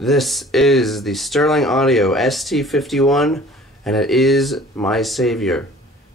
This is the Sterling Audio ST51, and it is my savior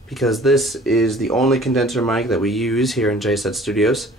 because this is the only condenser mic that we use here in JSET Studios,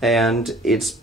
and it's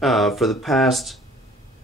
for the past,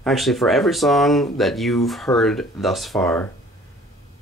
actually for every song that you've heard thus far,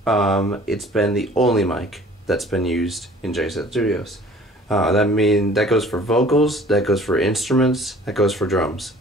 it's been the only mic that's been used in JSET Studios. That goes for vocals, that goes for instruments, that goes for drums.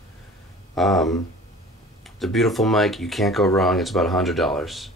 It's a beautiful mic, you can't go wrong, it's about $100.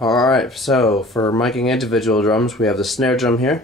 Alright, so for miking individual drums, we have the snare drum here.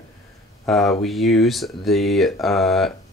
We use the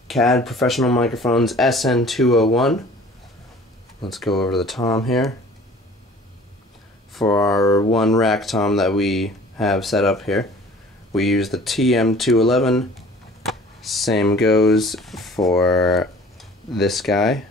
CAD Professional Microphones SN201. Let's go over to the tom here. For our one rack tom that we have set up here, we use the TM211. Same goes for this guy,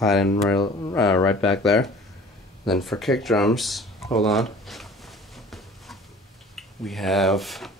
hiding right back there. Then for kick drums, hold on, we have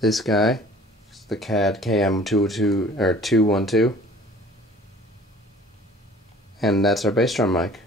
this guy, it's the CAD KM212, and that's our bass drum mic.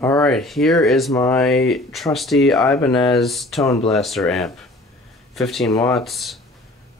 Alright, here is my trusty Ibanez Tone Blaster amp. 15 watts.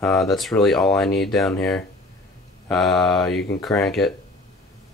That's really all I need down here. You can crank it,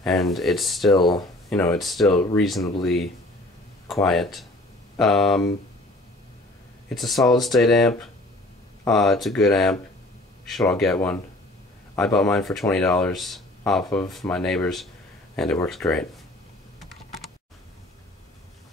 and it's still, it's still reasonably quiet. It's a solid state amp. It's a good amp. You should all get one. I bought mine for $20 off of my neighbor's, and it works great.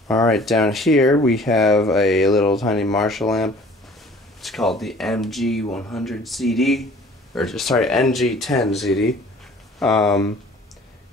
Alright, down here we have a little tiny Marshall amp. It's called the MG100 CD, or sorry, NG10 CD.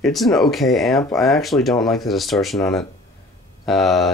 It's an okay amp. I actually don't like the distortion on it.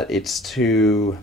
It's too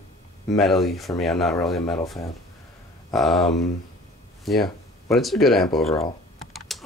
metally for me. I'm not really a metal fan. Yeah, but it's a good amp overall.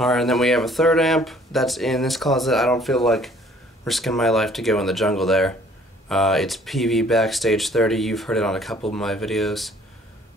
Alright, and then we have a third amp that's in this closet. I don't feel like risking my life to go in the jungle there. It's Peavy Backstage 30. You've heard it on a couple of my videos.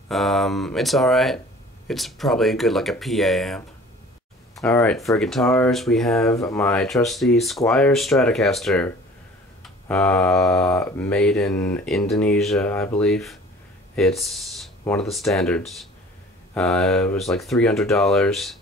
It's alright. It's probably a good, like a PA amp. Alright, for guitars we have my trusty Squier Stratocaster. Made in Indonesia, I believe. It's one of the standards. It was like $300,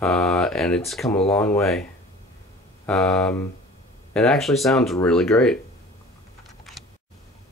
and it's come a long way. It actually sounds really great.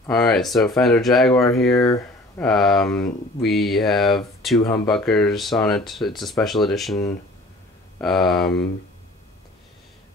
Alright, so Fender Jaguar here. We have 2 humbuckers on it. It's a special edition.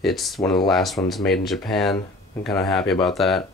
It's one of the last ones made in Japan. I'm kind of happy about that.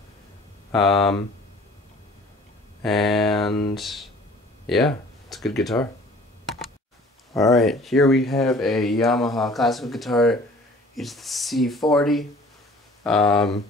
And yeah, it's a good guitar. Alright, here we have a Yamaha classical guitar. It's the C40. And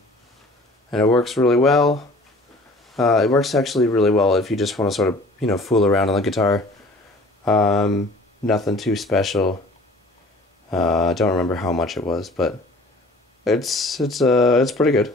it works really well. It works actually really well if you just want to sort of, fool around on the guitar. Nothing too special. I don't remember how much it was, but it's pretty good.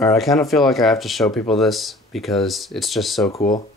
Alright, I kind of feel like I have to show people this because it's just so cool.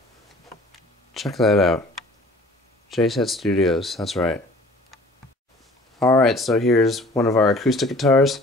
Check that out. JSET Studios, that's right. Alright, so here's one of our acoustic guitars.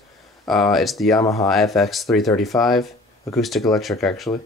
It's the Yamaha Fx 335. Acoustic-Electric, actually.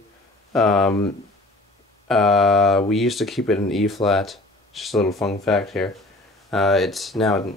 We used to keep it in E flat. Just a little fun fact here. It's now in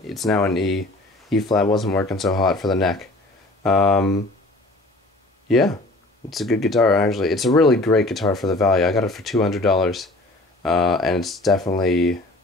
E. E flat wasn't working so hot for the neck. Yeah, it's a good guitar actually. It's a really great guitar for the value. I got it for $200, and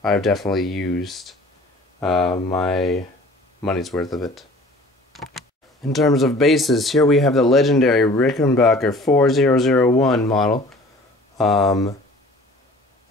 I've definitely used my money's worth of it. In terms of basses, here we have the legendary Rickenbacker 4001 model.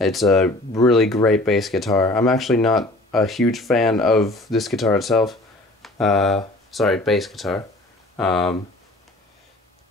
It's a really great bass guitar. I'm actually not a huge fan of this guitar itself. Sorry, bass guitar.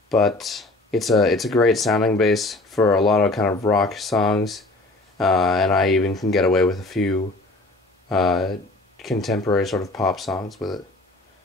But it's a great sounding bass for a lot of kind of rock songs, and I even can get away with a few contemporary sort of pop songs with it.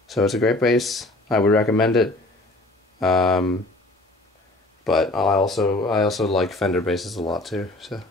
So it's a great bass. I would recommend it. But I also like Fender basses a lot too. So.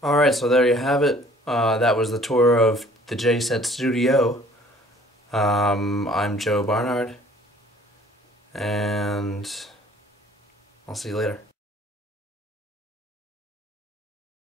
Alright, so there you have it. That was the tour of the J-Set Studio. I'm Joe Barnard, and I'll see you later.